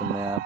रात में आप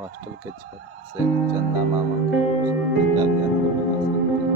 हॉस्टल के छत से चंदा मामा की खूबसूरती का भी आनंद उठा सकते हैं,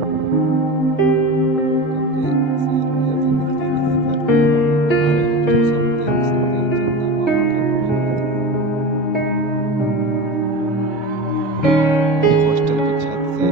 क्योंकि सारी अभी निकली नहीं, पर हमारे हॉस्टल से आप देख सकते हैं चंदा मामा का खूबसूरती। ये हॉस्टल के छत से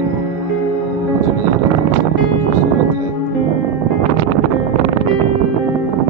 जो नज़ारा दिखता है बहुत खूबसूरत है।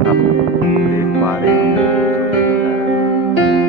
आप देख पा रहे होंगे जो भी नज़ारा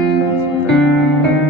कितनी सुंदर दिख रहा है।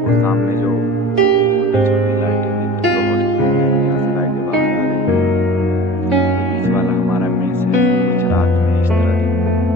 वो सामने जो छोटी छोटी लाइटें दिख रही है हॉस्टल में, यहाँ से लाइटें बाहर आ रही है। ये बीच वाला हमारा मेस है, कुछ रात में इस तरह दिखता है।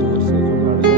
जोर से जो गाड़ियाँ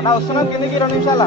అలా వస్తున్నాం కిందకి 2 నిమిషాల